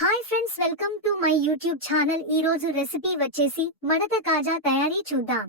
Hi friends, welcome to my YouTube channel. ఈ రోజు recipe వచ్చేసి మడత కాజా తయారీ చూద్దాం.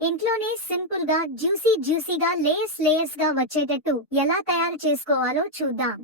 ఇంట్లోనే సింపుల్ గా జ్యూసీగా లేయర్స్ గా వచ్చేటట్టు ఎలా తయారు చేసుకోవాలో చూద్దాం.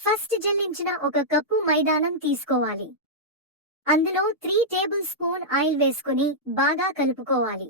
ఫస్ట్ జల్లించిన ఒక కప్పు మైదానం తీసుకోవాలి. అందులో 3 టేబుల్ స్పూన్ ఆయిల్ వేసుకుని బాగా కలుపుకోవాలి.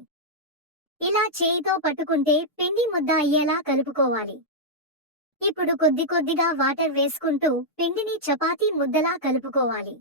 ఇలా చేయితో పట్టుకుంటే పిండి ముద్ద అయ్యేలా కలుపుకోవాలి. ఇప్పుడు కొద్దిగా వాటర్ వేసుకుంటూ పిండిని చపాతీ ముద్దలా కలుపుకోవాలి.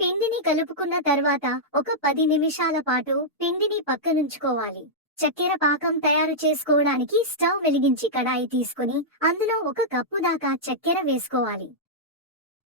పిండిని కలుపుకున్న తర్వాత ఒక 10 నిమిషాల పాటు పిండిని పక్కనుంచుకోవాలి. చక్కెర పాకం తయారు చేసుకోవడానికి స్టవ్ వెలిగించి కడాయి తీసుకుని అందులో ఒక కప్పు దాకా చక్కెర వేసుకోవాలి.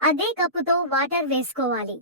అదే కప్పుతో వాటర్ వేసుకోవాలి.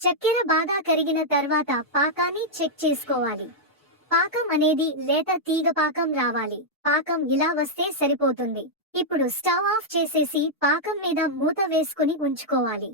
చక్కెర బాగా కరిగిన తర్వాత పాకాన్ని చెక్ చేసుకోవాలి. పాకం అనేది లేత తీగ పాకం రావాలి. పాకం ఇలా వస్తే సరిపోతుంది. ఇప్పుడు స్టవ్ ఆఫ్ చేసేసి పాకం మీద మూత వేసుకుని ఉంచుకోవాలి.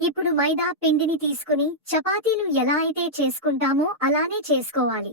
ఇప్పుడు మైదా పిండిని తీసుకుని చపాతీలు ఎలా అయితే చేసుకుంటామో అలానే చేసుకోవాలి.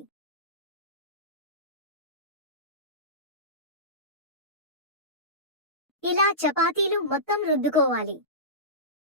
ఇలా చపాతీలు మొత్తం రుద్దుకోవాలి.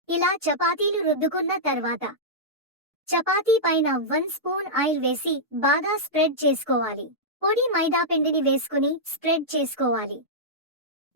ఇలా చపాతీలు రుద్దుకున్న తర్వాత చపాతీ పైన 1 స్పూన్ ఆయిల్ వేసి బాగా స్ప్రెడ్ చేసుకోవాలి. పొడి మైదా పిండిని వేసుకుని స్ప్రెడ్ చేసుకోవాలి.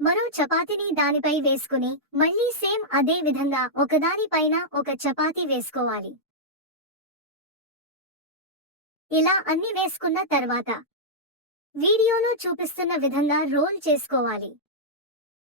మరో చపాతీని దానిపై వేసుకుని మళ్ళీ సేమ్ అదే విధంగా ఒకదాని పైన ఒక చపాతీ వేసుకోవాలి. ఇలా అన్ని వేసుకున్న తర్వాత వీడియోలో చూపిస్తున్న విధంగా రోల్ చేసుకోవాలి.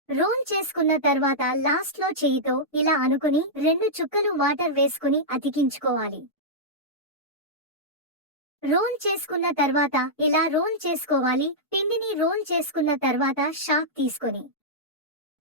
రోల్ చేసుకున్న తర్వాత లాస్ట్ లో చేయితో ఇలా అనుకుని 2 చుక్కలు వాటర్ వేసుకుని అతికించుకోవాలి. రోల్ చేసుకున్న తర్వాత ఇలా రోల్ చేసుకోవాలి. పిండిని రోల్ చేసుకున్న తర్వాత షాక్ తీసుకొని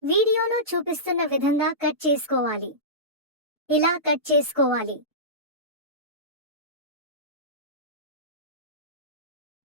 వీడియోలో చూపిస్తున్న విధంగా కట్ చేసుకోవాలి. ఇలా కట్ చేసుకోవాలి.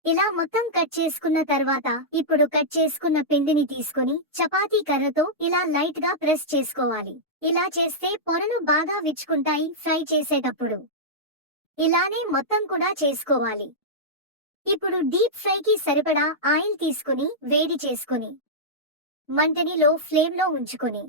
ఇలా మొత్తం కట్ చేసుకున్న తర్వాత ఇప్పుడు కట్ చేసుకున్న పిండిని తీసుకొని చపాతీ కర్రతో ఇలా లైట్ గా ప్రెస్ చేసుకోవాలి. ఇలా చేస్తే పొరలు బాగా విచ్చుకుంటాయి ఫ్రై చేసేటప్పుడు. ఇలానే మొత్తం కూడా చేసుకోవాలి. ఇప్పుడు డీప్ ఫ్రైకి సరిపడా ఆయిల్ తీసుకుని వేడి చేసుకుని మంటని లో ఫ్లేమ్ లో ఉంచుకొని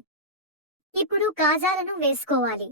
ఇప్పుడు కాజాలను వేసుకోవాలి.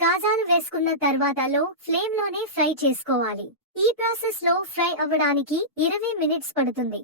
కాజాలు వేసుకున్న తర్వాత లో ఫ్లేమ్ లోనే ఫ్రై చేసుకోవాలి. ఈ ప్రాసెస్ లో ఫ్రై అవ్వడానికి 20 మినిట్స్ పడుతుంది.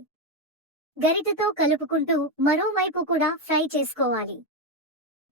గరిటెతో కలుపుకుంటూ మరోవైపు కూడా ఫ్రై చేసుకోవాలి.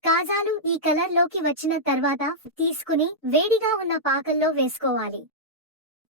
కాజాలు ఈ కలర్ లోకి వచ్చిన తర్వాత తీసుకుని వేడిగా ఉన్న పాకంలో వేసుకోవాలి.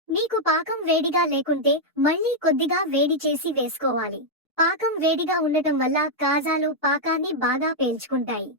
మీకు పాకం వేడిగా లేకుంటే మళ్ళీ కొద్దిగా వేడి చేసి వేసుకోవాలి. పాకం వేడిగా ఉండటం వల్ల కాజాలు పాకాన్ని బాగా పేల్చుకుంటాయి.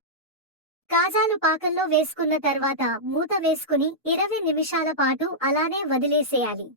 కాజాలు పాకంలో వేసుకున్న తర్వాత మూత వేసుకుని 20 నిమిషాల పాటు అలానే వదిలేసేయాలి.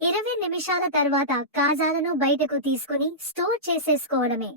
20 నిమిషాల తర్వాత కాజాలను బయటకు తీసుకుని స్టోర్ చేసేసుకోవడమే.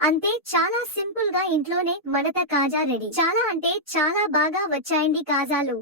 అంతే, చాలా సింపుల్ గా ఇంట్లోనే మడత కాజా రెడీ. చాలా అంటే చాలా బాగా వచ్చాయండి కాజాలు.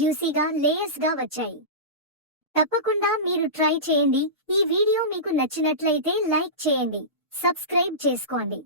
జ్యూసీగా లేయర్స్ గా వచ్చాయి. తప్పకుండా మీరు ట్రై చేయండి. ఈ వీడియో మీకు నచ్చినట్లయితే లైక్ చేయండి, సబ్స్క్రైబ్ చేసుకోండి.